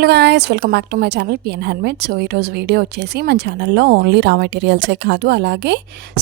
Hello guys, welcome back to my channel PN handmade. So ఈరోజు video వచ్చేసి మన ఛానల్లో ఓన్లీ రా మెటీరియల్సే కాదు, అలాగే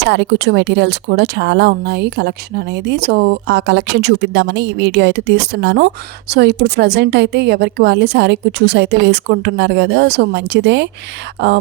శారీ కుచ్చు మెటీరియల్స్ కూడా చాలా ఉన్నాయి కలెక్షన్ అనేది. సో ఆ కలెక్షన్ చూపిద్దామని ఈ వీడియో అయితే తీస్తున్నాను. సో ఇప్పుడు ప్రజెంట్ అయితే ఎవరికి వాళ్ళే శారీ కుచ్చూస్ అయితే వేసుకుంటున్నారు కదా. సో మంచిదే,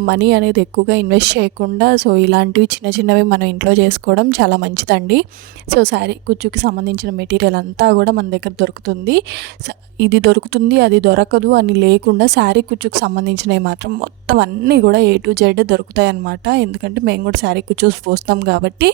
మనీ అనేది ఎక్కువగా ఇన్వెస్ట్ చేయకుండా సో ఇలాంటివి చిన్న చిన్నవి మనం ఇంట్లో చేసుకోవడం చాలా మంచిదండి. సో శారీ కుచ్చుకి సంబంధించిన మెటీరియల్ అంతా కూడా మన దగ్గర దొరుకుతుంది. ఇది దొరుకుతుంది అది దొరకదు అని లేకుండా శారీ కుచ్చుకు సంబంధించినవి మాత్రం మొత్తం అన్నీ కూడా A to Z దొరుకుతాయి అన్నమాట. ఎందుకంటే మేము కూడా శారీ కుచ్చూస్ పోస్తాం కాబట్టి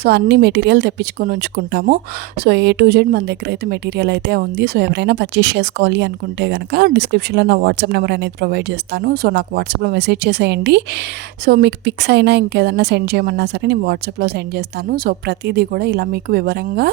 సో అన్ని మెటీరియల్ తెప్పించుకొని ఉంచుకుంటాము. సో A to Z మన దగ్గర అయితే మెటీరియల్ అయితే ఉంది. సో ఎవరైనా పర్చేస్ చేసుకోవాలి అనుకుంటే కనుక డిస్క్రిప్షన్లో నా వాట్సాప్ నెంబర్ అనేది ప్రొవైడ్ చేస్తాను. సో నాకు వాట్సాప్లో మెసేజ్ చేసేయండి. సో మీకు పిక్స్ అయినా ఇంకేదన్నా సెండ్ చేయమన్నా సరే నేను వాట్సాప్లో సెండ్ చేస్తాను. సో ప్రతిదీ కూడా ఇలా మీకు వివరంగా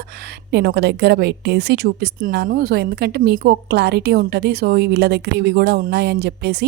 నేను ఒక దగ్గర పెట్టేసి చూపిస్తున్నాను. సో ఎందుకంటే మీకు ఒక క్లారిటీ ఉంటుంది. సో వీళ్ళ దగ్గర ఇవి కూడా ఉన్నాయని చెప్పేసి.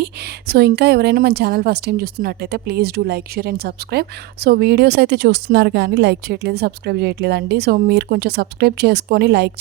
సో ఇంకా ఎవరైనా మన ఛానల్ ఫస్ట్ టైం చూస్తున్నట్టయితే please do like, share and subscribe. So videos అయితే చూస్తున్నారు కానీ లైక్ చేయట్లేదు, సబ్స్క్రైబ్ చేయట్లేదండి. సో మీరు కొంచెం సబ్స్క్రైబ్ చేసుకొని లైక్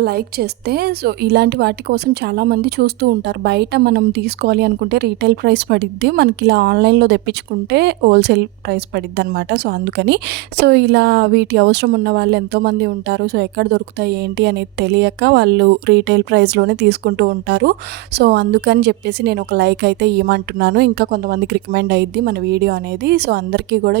చేస్తే సో ఇలాంటి వాటి కోసం చాలామంది చూస్తూ ఉంటారు. బయట మనం తీసుకోవాలి అనుకుంటే రీటైల్ ప్రైస్ పడిద్ది, మనకి ఇలా ఆన్లైన్లో తెప్పించుకుంటే హోల్సేల్ ప్రైస్ పడిద్ది అనమాట. సో అందుకని సో ఇలా వీటి అవసరం ఉన్న వాళ్ళు ఎంతోమంది ఉంటారు. సో ఎక్కడ దొరుకుతాయి ఏంటి అనేది తెలియక వాళ్ళు రీటైల్ ప్రైస్లోనే తీసుకుంటూ ఉంటారు. సో అందుకని చెప్పేసి నేను ఒక లైక్ అయితే ఇవ్వమంటున్నాను. ఇంకా కొంతమందికి రికమెండ్ అయ్యిద్ది మన వీడియో అనేది. సో అందరికీ కూడా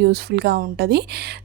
యూస్ఫుల్గా ఉంటుంది.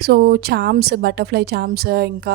సో చామ్స్, బటర్ఫ్లై చామ్స్, ఇంకా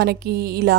మనకి ఇలా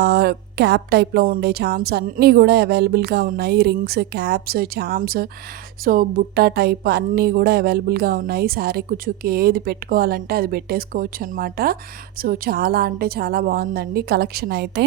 క్యాప్ టైప్లో ఉండే చామ్స్ అన్నీ కూడా అవైలబుల్గా ఉన్నాయి. రింగ్స్, క్యాప్స్, చామ్స్, సో బుట్ట టైప్ అన్నీ కూడా అవైలబుల్గా ఉన్నాయి. శారీ కుచ్చుకి ఏది పెట్టుకోవాలంటే అది పెట్టేసుకోవచ్చు అనమాట. సో చాలా అంటే చాలా బాగుందండి కలెక్షన్ అయితే.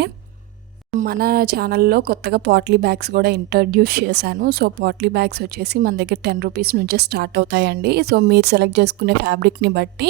మన ఛానల్లో కొత్తగా పాట్లీ బ్యాగ్స్ కూడా ఇంట్రడ్యూస్ చేశాను. సో పాట్లీ బ్యాగ్స్ వచ్చేసి మన దగ్గర 10 రూపీస్ నుంచే స్టార్ట్ అవుతాయండి. సో మీరు సెలెక్ట్ చేసుకునే ఫ్యాబ్రిక్ని బట్టి,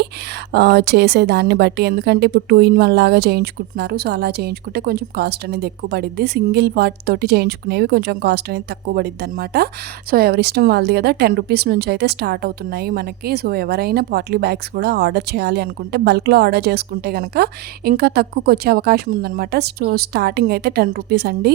చేసేదాన్ని బట్టి, ఎందుకంటే ఇప్పుడు 2 in 1 లాగా చేయించుకుంటున్నారు. సో అలా చేయించుకుంటే కొంచెం కాస్ట్ అనేది ఎక్కువ పడిద్ది. సింగిల్ పార్ట్ తోటి చేయించుకునేవి కొంచెం కాస్ట్ అనేది తక్కువ పడిద్ది అనమాట. సో ఎవరిష్టం వాళ్ళది కదా. 10 రూపీస్ నుంచి అయితే స్టార్ట్ అవుతున్నాయి మనకి. సో ఎవరైనా పాట్లీ బ్యాగ్స్ కూడా ఆర్డర్ చేయాలి అనుకుంటే బల్క్లో ఆర్డర్ చేసుకుంటే కనుక ఇంకా తక్కువకి వచ్చే అవకాశం ఉందన్నమాట. సో స్టార్టింగ్ అయితే 10 రూపీస్ అండి.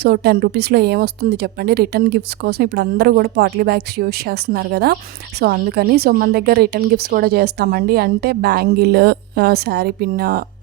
సో 10 రూపీస్లో ఏమొస్తుంది చెప్పండి. రిటర్న్ గిఫ్ట్స్ కోసం ఇప్పుడు అందరూ కూడా పాట్లీ బ్యాగ్స్ యూస్ చేస్తున్నారు కదా. సో అందుకని సో మన దగ్గర రిటర్న్ గిఫ్ట్స్ కూడా చేస్తామండి. అంటే బ్యాంగిల్, శారీ పిన్,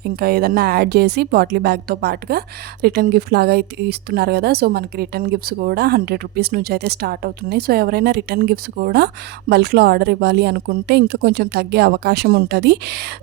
ఇంకా ఏదన్నా యాడ్ చేసి పాట్లీ బ్యాగ్తో పాటుగా రిటర్న్ గిఫ్ట్ లాగా అయితే ఇస్తున్నారు కదా. సో మనకి రిటర్న్ గిఫ్ట్స్ కూడా 100 రూపీస్ నుంచి అయితే స్టార్ట్ అవుతున్నాయి. సో ఎవరైనా రిటర్న్ గిఫ్ట్స్ కూడా బల్క్లో ఆర్డర్ ఇవ్వాలి అనుకుంటే ఇంకా కొంచెం తగ్గే అవకాశం ఉంటుంది.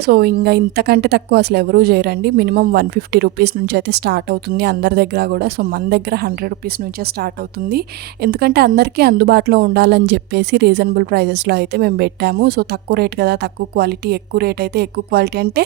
సో ఇంకా ఇంతకంటే తక్కువ అసలు ఎవరూ చేయరండి. మినిమం 150 రూపీస్ నుంచి అయితే స్టార్ట్ అవుతుంది అందరి దగ్గర కూడా. సో మన దగ్గర 100 రూపీస్ నుంచే స్టార్ట్ అవుతుంది. ఎందుకంటే అందరికీ అందుబాటులో ఉండాలని చెప్పేసి రీజనబుల్ ప్రైజెస్లో అయితే మేము పెట్టాము. సో తక్కువ రేట్ కదా, తక్కువ క్వాలిటీ, ఎక్కువ రేట్ అయితే ఎక్కువ క్వాలిటీ. అంటే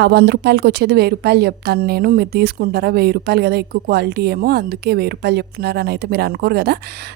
ఆ 100 రూపాయలకి వచ్చేది 1000 రూపాయలు చెప్తాను నేను. మీరు తీసుకుంటారా? 1000 రూపాయలు కదా, ఎక్కువ క్వాలిటీ ఏమో అందుకే 1000 రూపాయలు చెప్తున్నారు అని అయితే మీరు అనుకోరు కదా.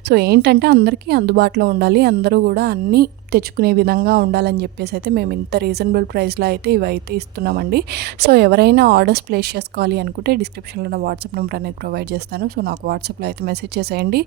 సో ఏంటంటే అందరికీ అందుబాటులో ఉండాలి, అందరూ కూడా అన్నీ తెచ్చుకునే విధంగా ఉండాలని చెప్పేసి అయితే మేము ఇంత రీజనబుల్ ప్రైస్లో అయితే ఇవైతే ఇస్తున్నామండి. సో ఎవరైనా ఆర్డర్స్ ప్లేస్ చేసుకోవాలి అనుకుంటే డిస్క్రిప్షన్లో నా వాట్సాప్ నెంబర్ అనేది ప్రొవైడ్ చేస్తాను. సో నాకు వాట్సాప్లో అయితే మెసేజ్ చేసేయండి.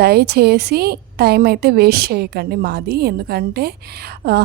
దయచేసి టైం అయితే వేస్ట్ చేయకండి మాది. ఎందుకంటే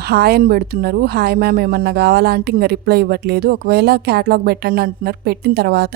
హాయ్ అని పెడుతున్నారు, హాయ్ మ్యామ్ ఏమన్నా కావాలా అంటే ఇంకా రిప్లై ఇవ్వట్లేదు. ఒకవేళ క్యాటలాగ్ పెట్టండి అంటున్నారు, పెట్టిన తర్వాత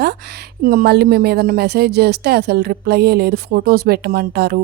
ఇంకా మళ్ళీ మేము ఏదన్నా మెసేజ్ చేస్తే అసలు రిప్లైయే లేదు. ఫొటోస్ పెట్టమంటారు,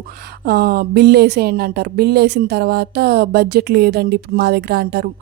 బిల్ వేసేయండి అంటారు. బిల్ వేసిన తర్వాత బడ్జెట్ లేదండి ఇప్పుడు మా దగ్గర అంటారు.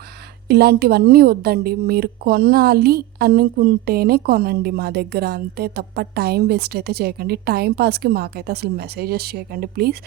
ఇలాంటివన్నీ వద్దండి. మీరు కొనాలి అనుకుంటేనే కొనండి మా దగ్గర, అంతే తప్ప టైం వేస్ట్ అయితే చేయకండి. టైం పాస్కి మాకైతే అసలు మెసేజెస్ చేయకండి ప్లీజ్.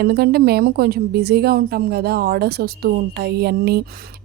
ఎందుకంటే మేము కొంచెం బిజీగా ఉంటాం కదా, ఆర్డర్స్ వస్తూ ఉంటాయి, అన్నీ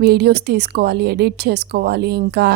వీడియోస్ తీసుకోవాలి, ఎడిట్ చేసుకోవాలి, ఇంకా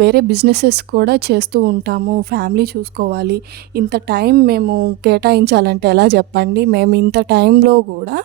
వేరే బిజినెసెస్ కూడా చేస్తూ ఉంటాము, ఫ్యామిలీ చూసుకోవాలి. ఇంత టైం మేము కేటాయించాలంటే ఎలా చెప్పండి. మేము ఇంత టైంలో కూడా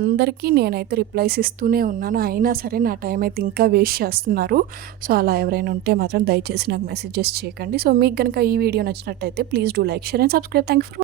అందరికీ నేనైతే రిప్లైస్ ఇస్తూనే ఉన్నాను. అయినా సరే నా టైం అయితే ఇంకా వేస్ట్ చేస్తున్నారు. సో అలా ఎవరైనా ఉంటే మాత్రం దయచేసి నాకు మెసేజెస్ చేయకండి. సో మీకు కనుక ఈ వీడియో నచ్చినట్టయితే please do like, share and subscribe. Thank you for